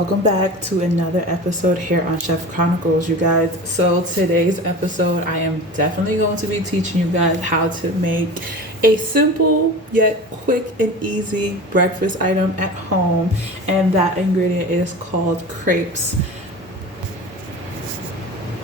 Welcome back to another episode here on Chef Chronicles, you guys. So today's episode, I am definitely going to be teaching you guys how to make a simple yet quick and easy breakfast item at home, and that ingredient is called crepes.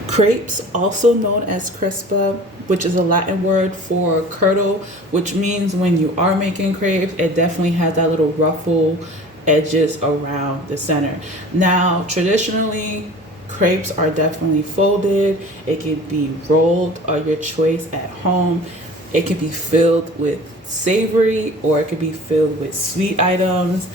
Crepes, also known as crispa, which is a Latin word for curdle, which means when you are making crepes, it definitely has that little ruffle edges around the center. Now, traditionally, crepes are definitely folded. It can be rolled or your choice at home. It can be filled with savory or it could be filled with sweet items.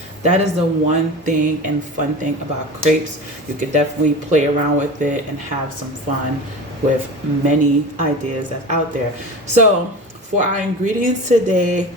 That is the one thing and fun thing about crepes. You could definitely play around with it and have some fun with many ideas that's out there. So for our ingredients today,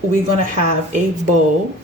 we're gonna have a bowl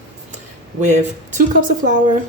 with 2 cups of flour,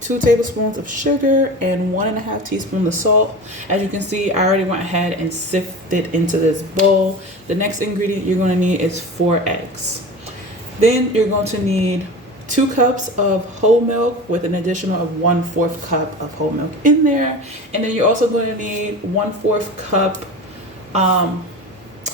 2 tablespoons of sugar, and 1.5 teaspoons of salt. As you can see, I already went ahead and sifted into this bowl. The next ingredient you're going to need is 4 eggs. Then you're going to need 2 cups of whole milk with an additional of 1/4 cup of whole milk in there. And then you're also going to need 1/4 cup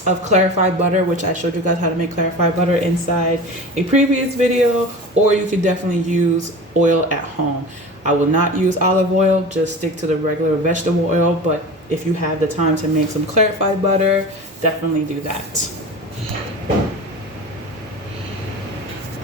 of clarified butter, which I showed you guys how to make clarified butter inside a previous video, or you could definitely use oil at home. I will not use olive oil, just stick to the regular vegetable oil, but if you have the time to make some clarified butter, definitely do that.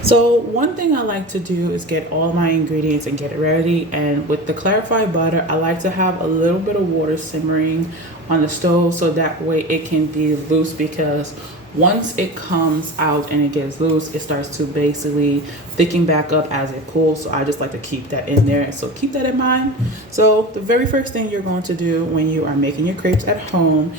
So one thing I like to do is get all my ingredients and get it ready, and with the clarified butter, I like to have a little bit of water simmering on the stove so that way it can be loose, because once it comes out and it gets loose, it starts to basically thicken back up as it cools. So I just like to keep that in there, so keep that in mind. So the very first thing you're going to do when you are making your crepes at home,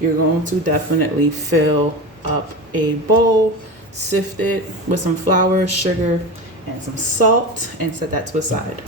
you're going to definitely fill up a bowl, sift it with some flour, sugar, and some salt, and set that to the side.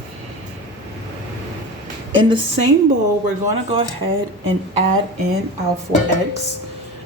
In the same bowl, we're going to go ahead and add in our 4 eggs,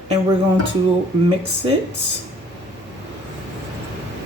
and we're going to mix it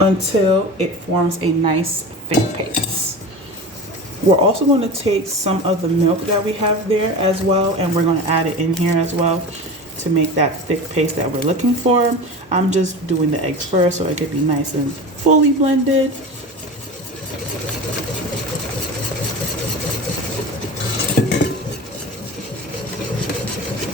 until it forms a nice thick paste. We're also going to take some of the milk that we have there as well, and we're going to add it in here as well to make that thick paste that we're looking for. I'm just doing the eggs first so it could be nice and fully blended.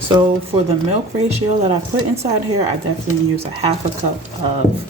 So for the milk ratio that I put inside here, I definitely use 1/2 cup of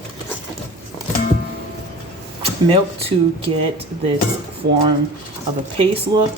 milk to get this form of a paste look,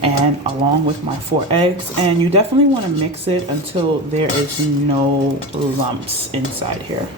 and along with my 4 eggs. And you definitely want to mix it until there is no lumps inside here.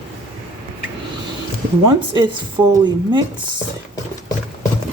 Once it's fully mixed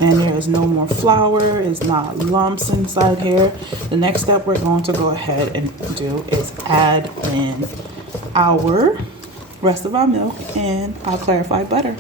and there is no more flour, it's not lumps inside here, the next step we're going to go ahead and do is add in our rest of our milk and our clarified butter.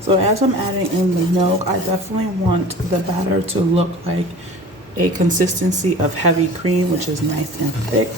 So as I'm adding in the milk, I definitely want the batter to look like a consistency of heavy cream, which is nice and thick.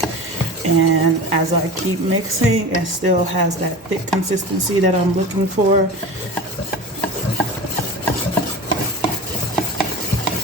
And as I keep mixing, it still has that thick consistency that I'm looking for.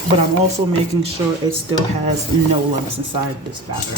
But I'm also making sure it still has no lumps inside this batter.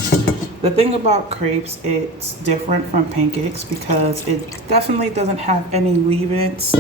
The thing about crepes, it's different from pancakes because it definitely doesn't have any leave-ins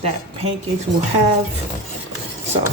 that pancakes will have. So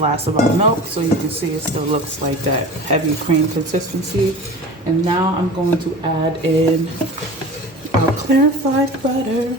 last of our milk, so you can see it still looks like that heavy cream consistency. And now I'm going to add in our clarified butter.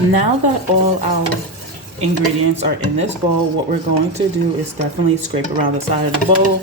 Now that all our ingredients are in this bowl, what we're going to do is definitely scrape around the side of the bowl,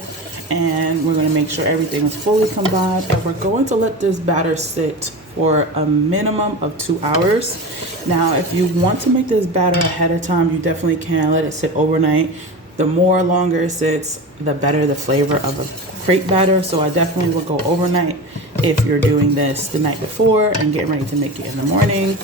and we're going to make sure everything is fully combined, and we're going to let this batter sit for a minimum of 2 hours. Now, if you want to make this batter ahead of time, you definitely can let it sit overnight. The more longer it sits, the better the flavor of a crepe batter. So I definitely will go overnight if you're doing this the night before and getting ready to make it in the morning.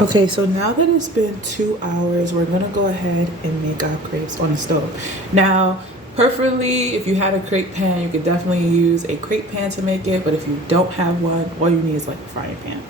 Okay, so now that it's been 2 hours, we're gonna go ahead and make our crepes on the stove. Now, preferably, if you had a crepe pan, you could definitely use a crepe pan to make it, but if you don't have one, all you need is like a frying pan.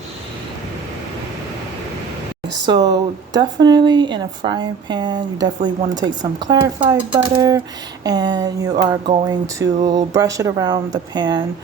So definitely in a frying pan, you definitely want to take some clarified butter, and you are going to brush it around the pan.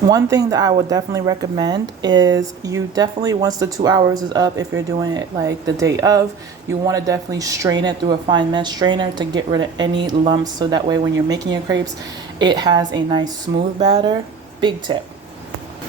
One thing that I would definitely recommend is you definitely, once the 2 hours is up, if you're doing it like the day of, you want to definitely strain it through a fine mesh strainer to get rid of any lumps, so that way when you're making your crepes, it has a nice smooth batter. Big tip.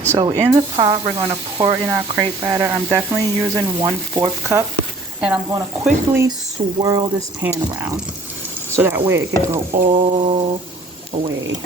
So in the pot, we're going to pour in our crepe batter. I'm definitely using 1/4 cup, and I'm going to quickly swirl this pan around so that way it can go all the way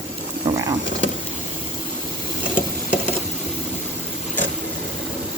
around.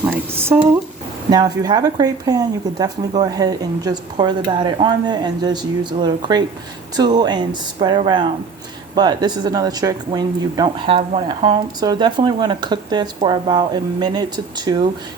Like so. Now if you have a crepe pan, you could definitely go ahead and just pour the batter on there and just use a little crepe tool and spread around. But this is another trick when you don't have one at home. So definitely we're going to cook this for about 1 to 2 minutes.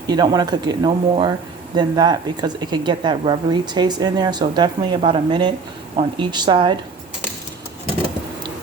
You don't want to cook it no more than that because it could get that rubbery taste in there. So definitely about 1 minute on each side.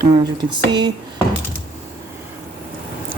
And as you can see,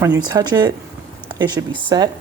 when you touch it, it should be set.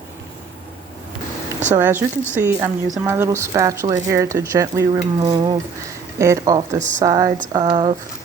So as you can see, I'm using my little spatula here to gently remove it off the sides of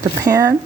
the pan.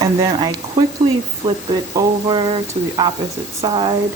And then I quickly flip it over to the opposite side,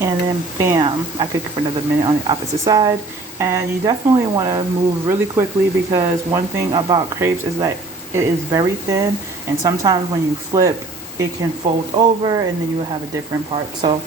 and then bam, I cook it for another minute on the opposite side. And you definitely want to move really quickly, because one thing about crepes is that it is very thin, and sometimes when you flip, it can fold over and then you will have a different part. So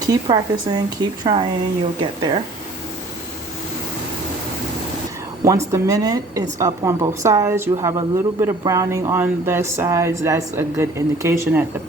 keep practicing, keep trying, and you'll get there. Once the minute is up on both sides, you have a little bit of browning on the sides. That's a good indication that the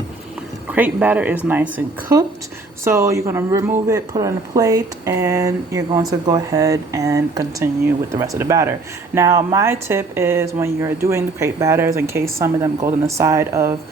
crepe batter is nice and cooked. So you're going to remove it, put it on a plate, and you're going to go ahead and continue with the rest of the batter. Now, my tip is when you're doing the crepe batters, in case some of them go on the side of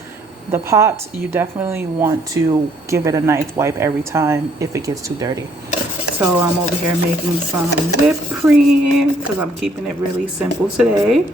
the pot, you definitely want to give it a nice wipe every time if it gets too dirty. So I'm over here making some whipped cream because I'm keeping it really simple today.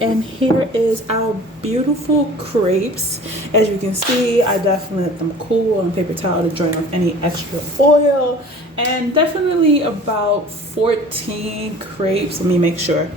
And here is our beautiful crepes. As you can see, I definitely let them cool on paper towel to drain off any extra oil. And definitely about 14 crepes. Let me make sure.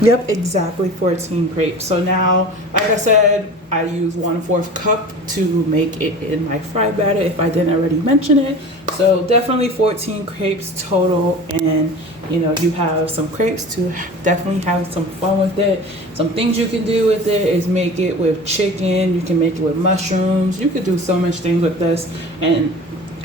Yep, exactly 14 crepes. So now, like I said, I use 1/4 cup to make it in my fry batter if I didn't already mention it. So definitely 14 crepes total, and you know, you have some crepes to definitely have some fun with it. Some things you can do with it is make it with chicken, you can make it with mushrooms, you could do so much things with this, and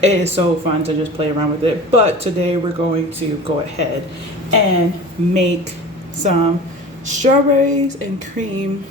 it is so fun to just play around with it. But today we're going to go ahead and make some strawberries and cream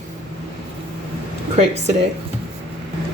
crepes today.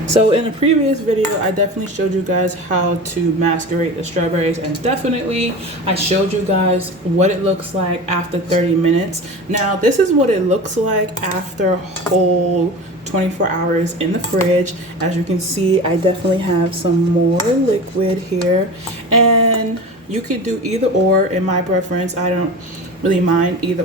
So in a previous video, I definitely showed you guys how to macerate the strawberries, and definitely I showed you guys what it looks like after 30 minutes. Now this is what it looks like after a whole 24 hours in the fridge. As you can see, I definitely have some more liquid here, and you could do either or. In my preference, I don't really mind either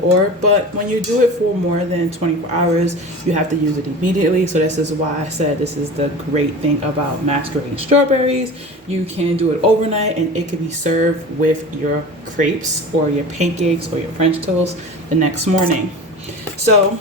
or, but when you do it for more than 24 hours, you have to use it immediately. So this is why I said this is the great thing about masquerading strawberries. You can do it overnight and it can be served with your crepes or your pancakes or your French toast the next morning. So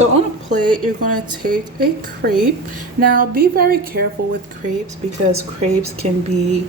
on a plate, you're going to take a crepe. Now, be very careful with crepes because crepes can be,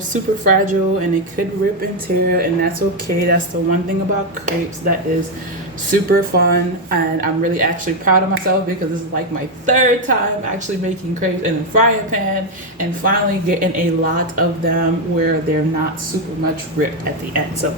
super fragile and it could rip and tear, and that's okay. That's the one thing about crepes that is super fun, and I'm really actually proud of myself because this is like my third time actually making crepes in a frying pan and finally getting a lot of them where they're not super much ripped at the end. So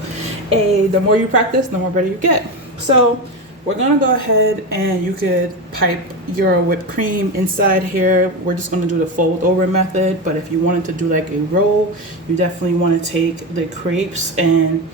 the more you practice, the more better you get. So we're gonna go ahead and you could pipe your whipped cream inside here. We're just gonna do the fold over method, but if you wanted to do like a roll, you definitely wanna take the crepes and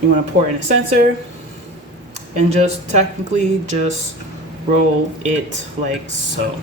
you wanna pour it in a censer and just technically just roll it like so,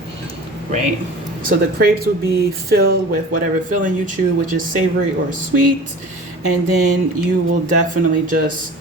right? So the crepes would be filled with whatever filling you choose, which is savory or sweet, and then you will definitely just,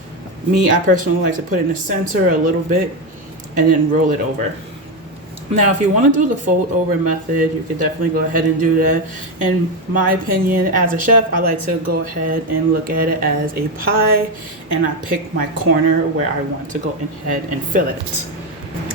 I personally like to put it in the center a little bit and then roll it over. Now, if you want to do the fold over method, you could definitely go ahead and do that. In my opinion, as a chef, I like to go ahead and look at it as a pie, and I pick my corner where I want to go ahead and fill it.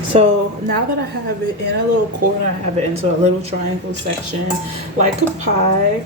So now that I have it in a little corner, I have it into a little triangle section like a pie.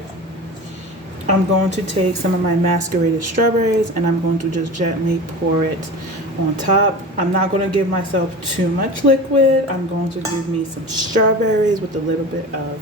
I'm going to take some of my masqueraded strawberries and I'm going to just gently pour it on top. I'm not going to give myself too much liquid. I'm going to give me some strawberries with a little bit of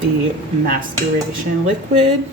the masqueration liquid.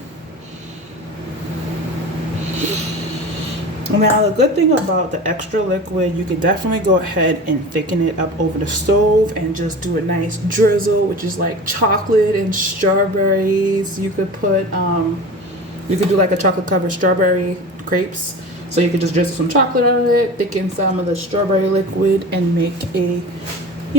Now, the good thing about the extra liquid, you could definitely go ahead and thicken it up over the stove and just do a nice drizzle, which is like chocolate and strawberries. You could put, you could do like a chocolate covered strawberry crepes. So you could just drizzle some chocolate on it, thicken some of the strawberry liquid, and make a,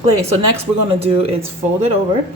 glaze. So next we're gonna do is fold it over.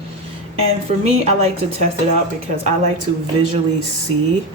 And for me, I like to test it out because I like to visually see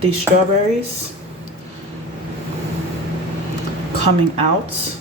the strawberries coming out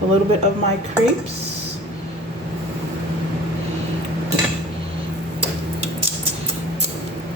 a little bit of my crepes.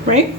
Right?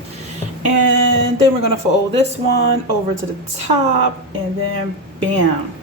And then we're gonna fold this one over to the top, and then bam,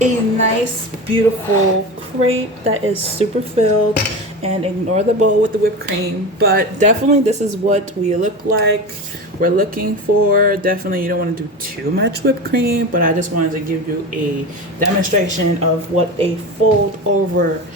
a nice beautiful crepe that is super filled. And ignore the bowl with the whipped cream, but definitely this is what we look like. We're looking for, definitely you don't want to do too much whipped cream, but I just wanted to give you a demonstration of what a fold over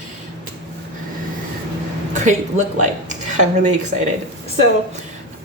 crepe look like. I'm really excited. So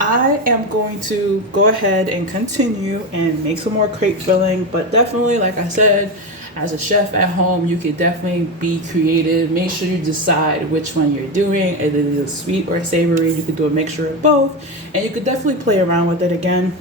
I am going to go ahead and continue and make some more crepe filling, but definitely, like I said, as a chef at home, you could definitely be creative. Make sure you decide which one you're doing, either it's sweet or savory. You could do a mixture of both, and you could definitely play around with it again.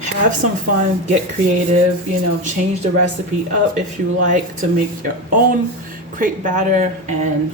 Have some fun, get creative, change the recipe up if you like to make your own crepe batter and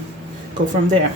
go from there.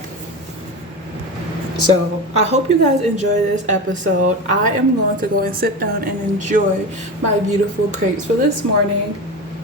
So I hope you guys enjoy this episode. I am going to go and sit down and enjoy my beautiful crepes for this morning.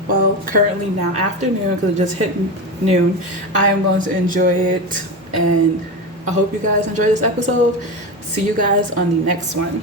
Well, currently now afternoon because it just hit noon. I am going to enjoy it, and I hope you guys enjoy this episode. See you guys on the next one.